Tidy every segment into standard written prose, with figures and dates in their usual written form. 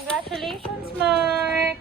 Congratulations, Mark!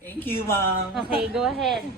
Thank you, ma'am. Okay, go ahead.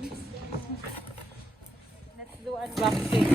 Let's do unboxing.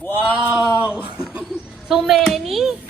Wow! So many?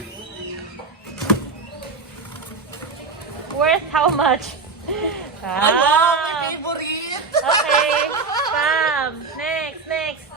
Worth how much? Ay, wow! My favorite! Okay, Pam. Next.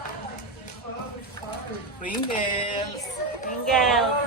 Pringles. Mingel.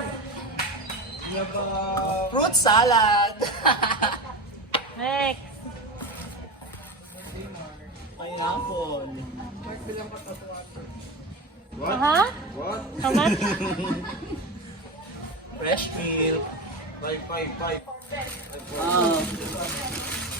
Fruit salad. Next. Pineapple. What? How much? Fresh milk. 5. Oh,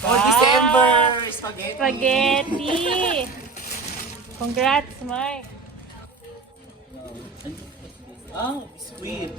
Wow. December. Spaghetti. Spaghetti. Congrats, Mark. Oh, sweet.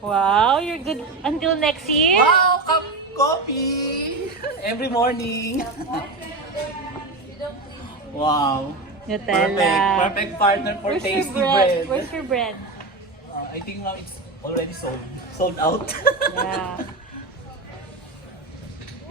Wow, you're good until next year? Wow, cup coffee. Every morning. Wow. Nutella. Perfect partner for Where's your tasty bread? bread. Where's your bread? I think now it's already sold out. Yeah.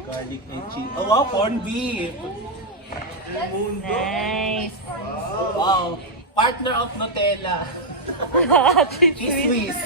Garlic and cheese. Oh wow, corned beef. Nice. Wow. Partner of Nutella. Cheese Swiss.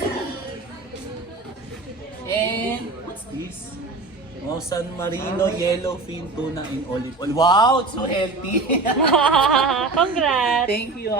And what's this? Oh, San Marino yellowfin tuna in olive oil. Wow, it's so healthy. Congrats. Thank you.